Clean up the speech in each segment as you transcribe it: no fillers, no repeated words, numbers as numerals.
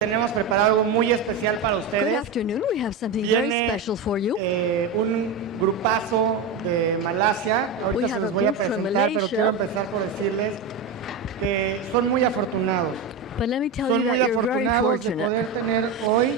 Tenemos preparado algo muy especial para ustedes. Good afternoon. We have something very Viene special for you. Un grupazo de Malasia. Ahorita se los voy a presentar, pero quiero empezar por decirles que son muy afortunados. But let me tell Son you muy that you're very afortunados de fortunate. poder tener hoy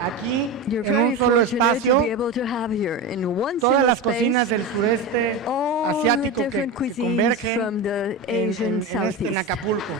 aquí You're en un very solo fortunate espacio to be able to have here in one todas single las cocinas space del sureste all the asiático que different cuisines convergen from the Asian en Southeast. Acapulco.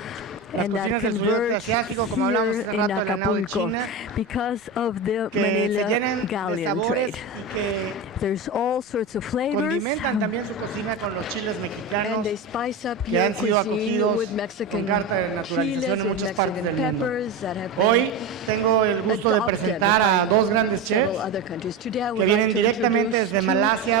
Las And that cocinas del sureste converge asiático, como hablamos here hace in rato de la nao de Acapulco China, because of the que se Manila llenen de galleon sabores trade. y que There's all sorts of flavors, condimentan también su cocina con los chiles mexicanos and they spice up que your han sido cuisine acogidos with con Mexican carta de naturalización chiles, en with muchas partes Mexican del mundo. peppers that have been Hoy tengo el gusto de adopted presentar a by dos grandes several chefs other countries. Today I would que like vienen to directamente introduce desde two, Malasia,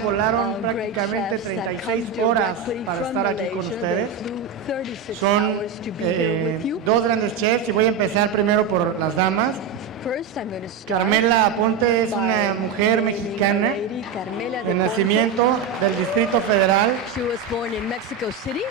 volaron great prácticamente chefs that 36 come horas directly para from estar aquí con Malaysia. ustedes. They flew 36 Son hours to be here with you. dos grandes chefs y voy a empezar primero por las damas. First, I'm going to start Carmela de Ponte es by una mujer naming mexicana a lady, Carmela de de Ponte. nacimiento del Distrito Federal, She was born in Mexico City.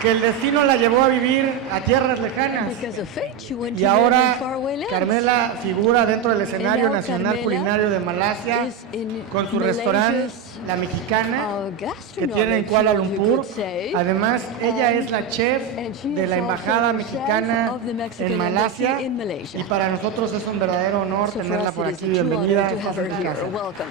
que el destino la llevó a vivir a tierras lejanas. Because of fate, she went Y to live in ahora faraway lands. Carmela figura dentro del escenario And now nacional Carmela culinario de Malasia is in con su restaurante Malaysia's, La Mexicana que gastronomic, tiene en Kuala you Lumpur. could say. Además, ella es la chef And she de is la also Embajada the chef Mexicana of the Mexican en Malasia embassy in Malaysia. y para nosotros es un verdadero honor So for tenerla us por it is aquí. a true Bienvenida. honor to have her Estás en here. casa. Welcome.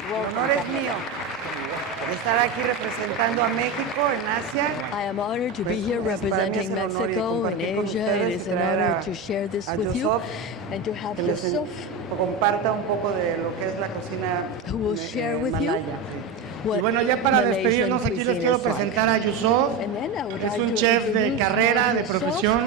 El honor es mío de estar aquí representando a México en Asia. I am honored to be Pues, here para mí representing es un honor y Mexico and compartir con Asia. It ustedes is y an traer honor a- to share this a with you Yousof, and to have que les Yousof, comparta un poco de lo que es la cocina who will share with you malaya. what Y bueno, ya para Malaysian despedirnos aquí les cuisine quiero is like. presentar a Yousof. And then I would Es like un to chef de introduce carrera, de Yousof. profesión.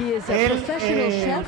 He is a Él professional chef.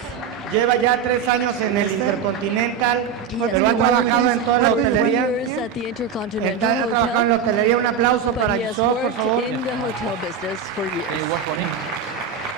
lleva ya 3 años en el Intercontinental, He pero ha has trabajado en toda la worked for hotelería. years at the Intercontinental Ha trabajado en la Hotel, hotelería. Un aplauso but para he has Yousof, por worked favor. in the hotel business for years.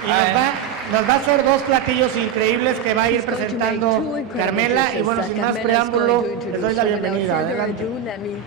Y nos va a hacer dos platillos increíbles que va a ir He's going to make presentando two incredible Carmela. Y dishes bueno, that sin más Carmela is preámbulo, going to les doy introduce. la So without bienvenida. further Adelante. ado, let me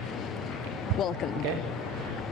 welcome. Okay.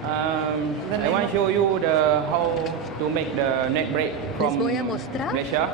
I want to show you the how to make the neck bread from voy a mostrar Malaysia.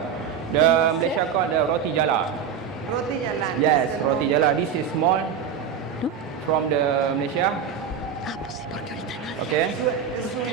The Malaysia called the roti jala. Roti Yalan. Yes, roti jala. This is small ¿No? from the Malaysia. Ah, pues sí, porque ahorita no. Okay. Es un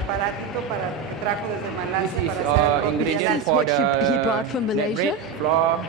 aparatito que trajo desde This Malasia is para hacer roti ingredient Yalan. for what the he brought from neck Malaysia. bread, flour,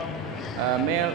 milk,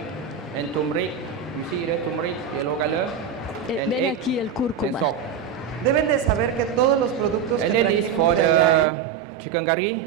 and turmeric. You see the turmeric, yellow color. And Ven egg aquí el and cúrcuma. salt. Deben de saber que todos los productos And que then this for trajimos de allá, the chicken curry.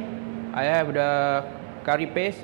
I have the curry paste,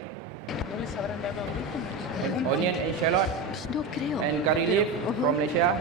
onion and shallot, Pues no creo. and curry leaf from Malaysia.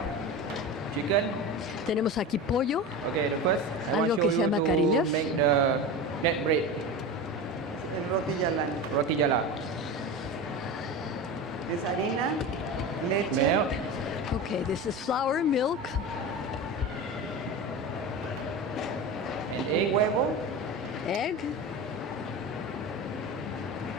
Chicken. Tenemos aquí pollo. Okay, the first I Algo want que to se show you llama to curry leaf. make the neck bread, el roti Yalan. roti jala. Es harina, leche, Milk, Okay, this is flour, milk, and un egg, huevo, egg,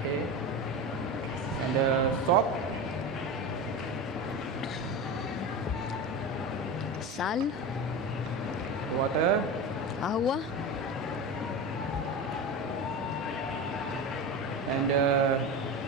okay, and the salt, sal, water, agua, and the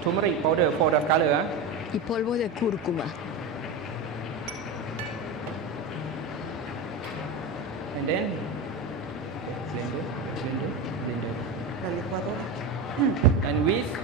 turmeric powder for the color. y polvo de cúrcuma. And then blender, blender, blender. la licuadora. And whisk.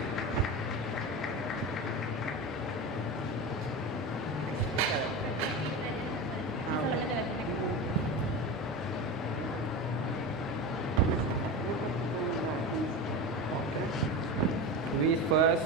Whisk first.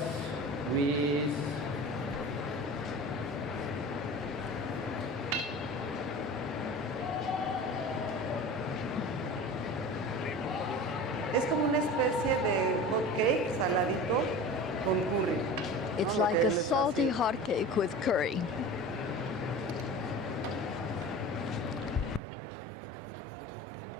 Whisk. Es como una especie de hot cake saladito con curry. It's ¿no? Lo like que a él está salty haciendo. hot cake with curry.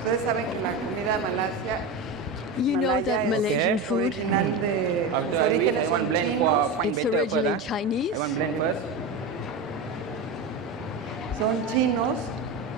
Ustedes saben que la comida malasia You know malaya that es Malaysian food, original de sus After I whisk, orígenes I want son blend for chinos, fine it's better first. originally Chinese. I want blend first. son chinos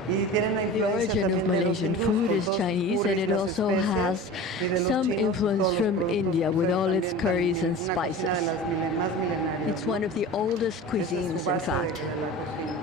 Y tienen la The influencia origin of también de los Malaysian hindús, food con is todos sus Chinese, and curries, it las also especias, has y de los some chinos, influence todos los from productos India with ustedes all its también curries también, and una cocina de spices. las más milenarias, It's ¿no? one of the oldest Esa es su cuisines, in base fact. de la cocina.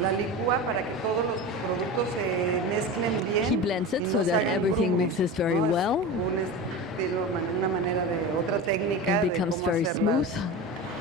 La licúa para que todos los productos se mezclen bien. He blends it y so no se that hagan everything grumos, mixes very ¿no? Es well. un estilo, una manera de otra técnica It de becomes cómo very hacer smooth.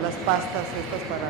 las pastas estas para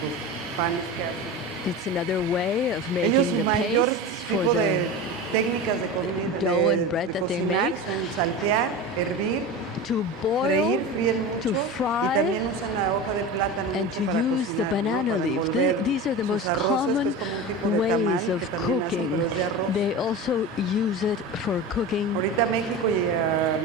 los panes que hacen. It's another way of Ellos making su the mayor pastes for tipo the de técnicas de, dough and bread de that they cocinar make. son saltear, hervir, to boil, freír, fríen to mucho y fry, también usan la hoja de plátano and mucho to para use the cocinar, ¿no? banana Para leaf. envolver These are the sus most arroces, que common es como un tipo de ways tamal of que también hacen, cooking. pero es de arroz. They also use it for cooking. Ahorita México y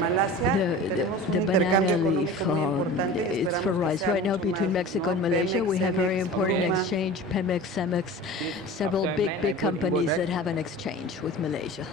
Malasia tenemos un The intercambio banana leaf, económico muy importante y it's for esperamos que rice. sea Right now, mucho between más, Mexico ¿no? and Malaysia, we have very Pemex, important Bruma. exchange, Pemex, Cemex, several big companies that have an exchange with Malaysia.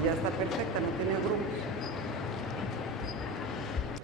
Y ya está perfecta, no tiene grumos.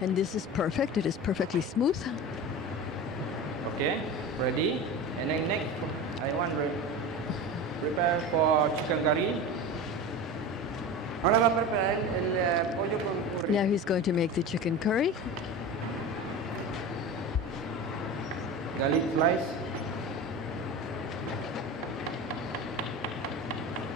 And this is perfect. It is perfectly smooth. Okay, ready. And then next, I want prepare for chicken curry. Ahora va a preparar el pollo con curry. Now he's going to make the chicken curry. Garlic slice.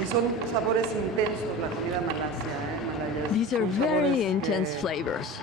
Y son sabores intensos la comida malaya. These are Son very sabores intense que flavors.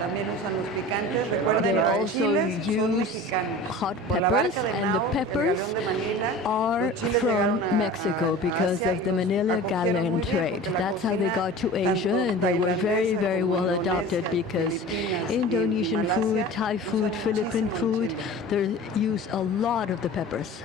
También usan los picantes. Recuerden, They los also chiles son use mexicanos. hot Por la peppers, barca de and the Nao, el peppers galeón de Manila, are los chiles from llegaron a Mexico because Asia of y the los Manila acogieron galleon muy bien trade. porque la That's how they cocina got to tanto Asia, and they were very, tailandesa very como well indonesia, adopted because Filipinas y Indonesian Malasia food, Thai food, usan Philippine muchísimo el food, chile. they use a lot of the peppers.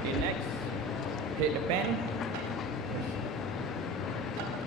Okay, next, heat the pan.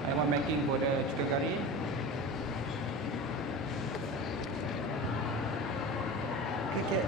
I want making for the chicken curry.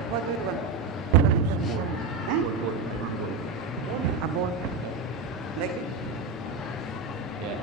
¿Cuánto iba? Amor. Like, Yeah.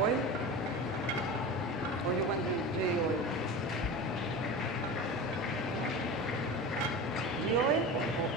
oil? Or you want the ghee oil? Ghee oil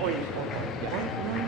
or oil?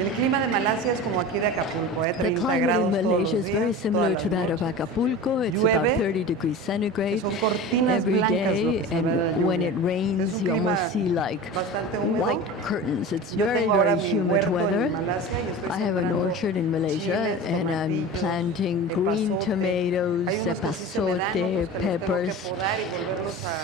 El clima de Malasia es como aquí de Acapulco, The 30 climate grados in todos Malaysia los is very días, similar todas to las that of noches. Acapulco. It's about Llueve, 30 degrees centigrade son cortinas every blancas lo day, que se ve de la and when lluvia. it rains, Es un you clima almost see like bastante húmedo. white curtains. It's Yo very, tengo ahora very mi humid huerto weather. en Malasia y estoy I have an sembrando orchard in Malaysia, chiles, and I'm tomatillos, planting green epazote. tomatoes, Hay unos que sí se me dan, epazote, otros que los tengo que peppers. podar y volverlos a-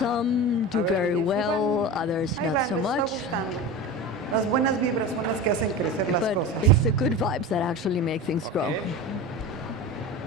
Some do a ver very bien. Sí, well, bueno, others ahí not van, so les está much. gustando. Las buenas vibras son las que hacen crecer las But cosas. it's the good vibes that actually make things grow. Okay.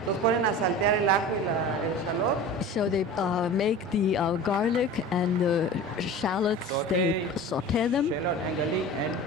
Los ponen a saltear el ajo y el shallot. So they make the garlic and the shallots, they saute them, Shallot and garlic and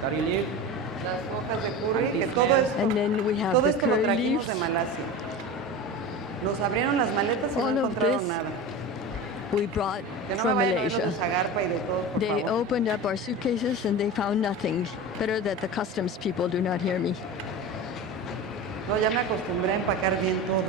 curry leaf. Las hojas de curry, que todo esto, and then we have todo the esto lo curry trajimos leaves. de Malasia. Nos abrieron las maletas y no All of encontraron this nada. We brought Que no me from vayan a ver los Malaysia. de Zagarpa y de todo, por They favor. opened up our suitcases and they found nothing. Better that the customs people do not hear me. No, ya me acostumbré a empacar bien todo.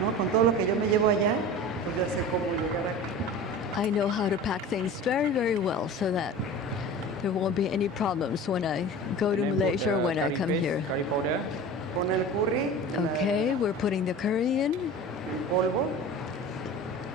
¿No? Con todo lo que yo me llevo allá, pues ya sé cómo llegar aquí. I know how to pack things very, very well so that there won't be any problems when I go to And then put Malaysia or the when I curry come paste, here. Curry powder. Con el curry, Okay, we're putting the curry in, el polvo.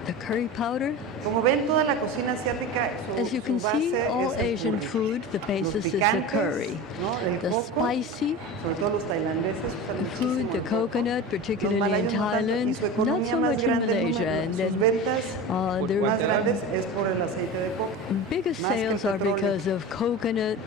the curry powder. Como ven, toda la cocina asiática, As you su can see, base all es el Asian curry. food, the Los basis is the picantes, curry. ¿no? El The coco, spicy sobre todo los tailandeses usan the food, muchísimo the el coco. coconut, Los particularly in malayos no tanto, y Thailand, su not economía so más much in grande, Malaysia. And sus then ventas their más grandes es por el aceite de coco. biggest más que el sales are petróleo. because of coconut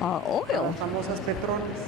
oil. Las famosas petroles.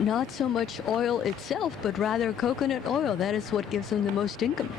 not so much oil itself, but rather coconut oil. That is what gives them the most income.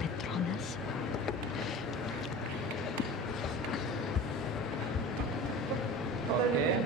Petronas. Okay.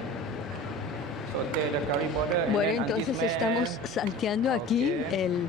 Saute the curry powder. and Bueno, then entonces anti-smell. estamos salteando aquí Okay. el...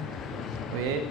Wait.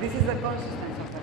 This is the consistency of the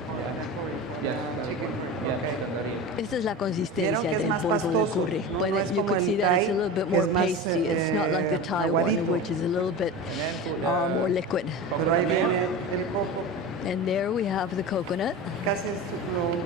curry. Yes. Chicken curry. Yes, Okay. the curry. Esta es la consistencia Vieron que es del más polvo de pastoso, curry. ¿no? Puede- No es you como could el see that it's a Thai, little bit que more es más, pasty. It's not like the Thai one, aguadito. which is a little bit And then put more liquid. Pero ahí coconut viene milk. el coco. And there we have the coconut. Casi es lo mismo.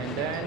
And then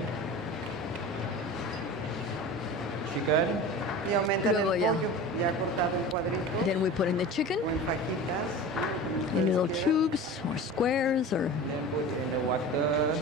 chicken. Y aumentan el Luego pollo, ya. ya cortado en cuadritos Then we put in the chicken o en fajitas. como in little ustedes quieran. tubes or squares, or Then put in the water.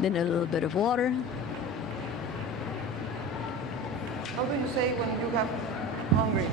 then a little bit of water. How do you say when you have hungry?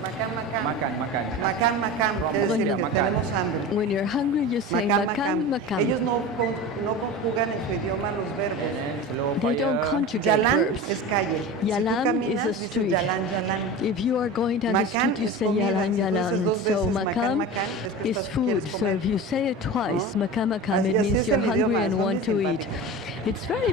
Makan, makan. Makan, makan. Makan, makan. Quiere decir que Makan. tenemos hambre. When you're hungry, you say Makan, makan, makan. Ellos makan. no conjugan en su idioma los verbos. And then slow They don't fire. conjugate Yalan verbs. es calle. Yalan Si tú caminas, is a dices street. yalan, yalan. If you are going down the Makan street, you es say comida. yalan, Si tú dices yalan. dos So veces makam makan, es que is estás- food. quieres So comer. if you say it twice, ¿No? makam, makam, it Así means es you're el hungry idioma, and son want muy to eat. simpáticos. It's very,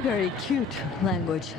very cute language.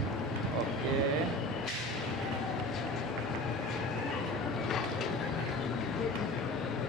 Okay.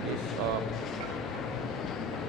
This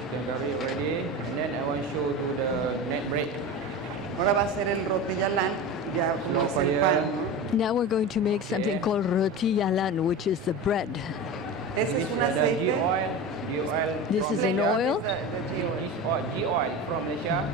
chicken curry ready. And then I want to show to the net bread. Ahora va a ser el roti yalan, ya como es Slow el fire. pan. ¿no? Now we're going to make something Yeah. called roti yalan, which is the bread. Ese This es un the ghee aceite. oil. Ghee oil. This from is an Malaysia. oil. This oil, ghee oil from Malaysia.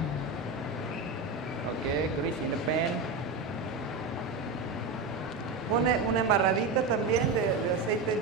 Okay, grease in the pan. Pone una embarradita también de aceite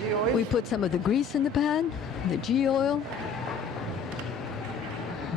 ghee oil. We put some of the grease in the pan, the ghee oil,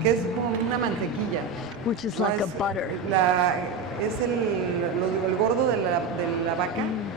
Que es como una mantequilla. which is No like a es butter. Es el gordo de la vaca, ¿no?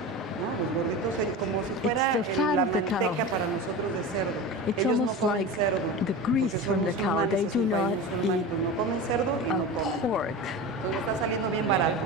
Los gorditos, como si fuera the fat la of the cow. manteca para nosotros de cerdo. It's Ellos no almost comen like cerdo. the grease porque from son the cow. musulmanes, They es do un país not musulmán, eat pues no comen cerdo y no comen. pork. Entonces está saliendo bien barato.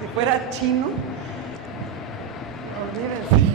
Si fuera chino, olvídense.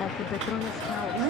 At the Petronas house.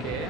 Okay.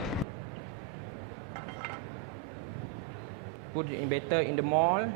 Put it in better in the mold.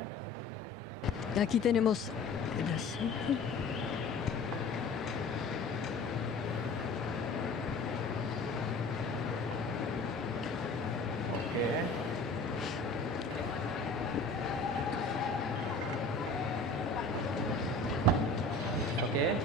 Aquí tenemos el aceite. Okay. Okay.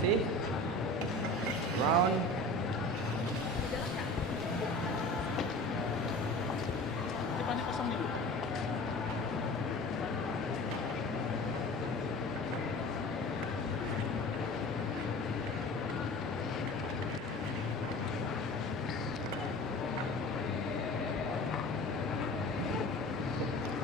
See? Round.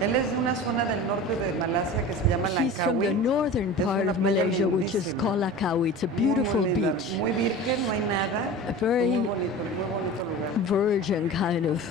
Él es de una zona del norte de Malasia que se llama He's from the Langkawi. northern Es part una of playa Malaysia, which is lindísima. called Langkawi. It's a Muy, beautiful muy linda, beach, muy virgen, no hay nada. A very- muy bonito lugar. virgin kind of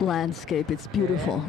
landscape. It's beautiful.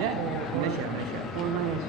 Yeah. Malaysia, Malaysia.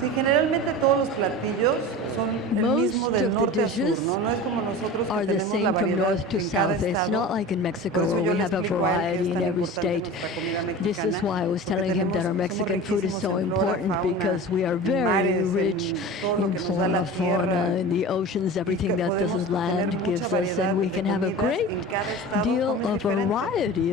Sí, generalmente todos los platillos son el Most mismo del of the norte a sur, dishes ¿no? No es como nosotros Are que the tenemos same la from variedad north to en cada south. It's estado. not like in Por Mexico eso where yo we le have a explico a él que variety es in tan every importante state. nuestra comida This is mexicana, why I was porque telling him that our somos Mexican food is so riquísimos en flora, important, fauna, because we are en very mares, rich en todo lo in que nos da la fauna, tierra, in the oceans, everything that podemos this tener land mucha gives us, variedad and we de can have a comidas. great En cada estado deal comes of diferente, variety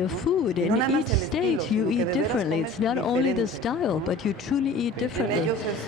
of ¿no? food. Y In no nada más each el estilo, state, you sino que eat de veras differently. comes It's not only the diferente, style, ¿no? but you truly eat En differently. ellos es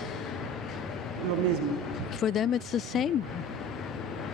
lo mismo. For them, it's the same.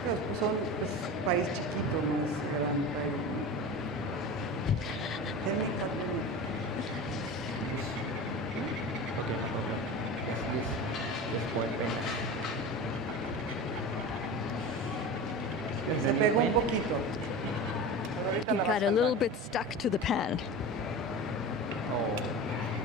Pues son pues, país chiquito, no es gran país. Es mi Se pegó un poquito. It got a little bit stuck to the pan.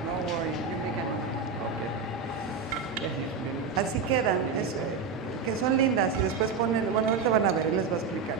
No worry, así quedan, que son lindas y después ponen, bueno, ahorita van a ver, él les va a explicar.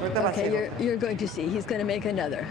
Ahorita va a Okay, ser. you're going to see. He's going to make another.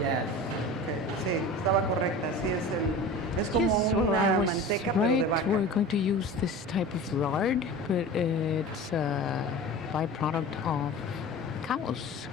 Yes. Sí, estaba correcta, sí es como una manteca pero de vaca. We're going to use this type of lard, but it's a byproduct of cows.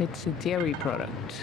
It's a dairy product.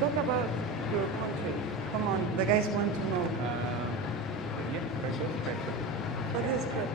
Talk about your country. Come on, the guys want to know. What is that?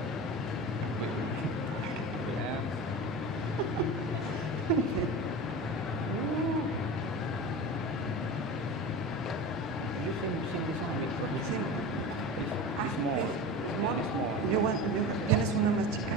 Tienes una más chica.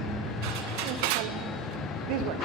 This one.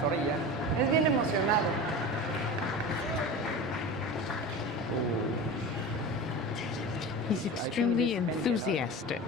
Sorry, yeah. Es bien emocionado. He's extremely enthusiastic.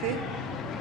¿Sí?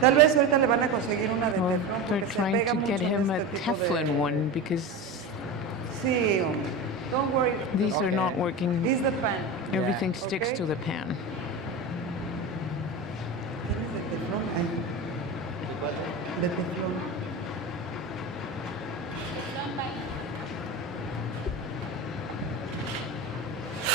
Tal vez ahorita le van a conseguir una de Well, teflón they're porque se trying pega to mucho get en him a este tipo de... Teflon one because Sí, hombre. Don't worry. these are not working. It's the pan. Everything sticks Okay. to the pan. ¿Tienes de teflón? Ahí. De teflón.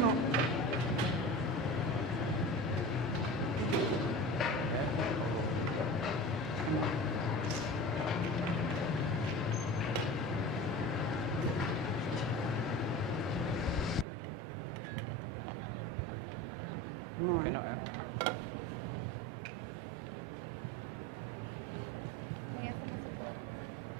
No. No, Okay, no, yeah.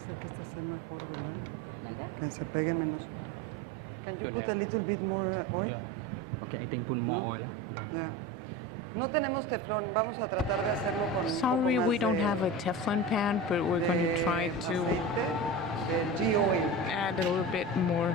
Sé que esta sea mejor, ¿verdad? Que se pegue menos. Can you put a little bit more oil? Yeah. Okay, I think put more oil. Yeah. No tenemos teflón, vamos a tratar de hacerlo con un Sorry, poco más we don't de, have a Teflon pan, but we're going to try to aceite, de G-oil. add a little bit more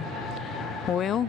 oil.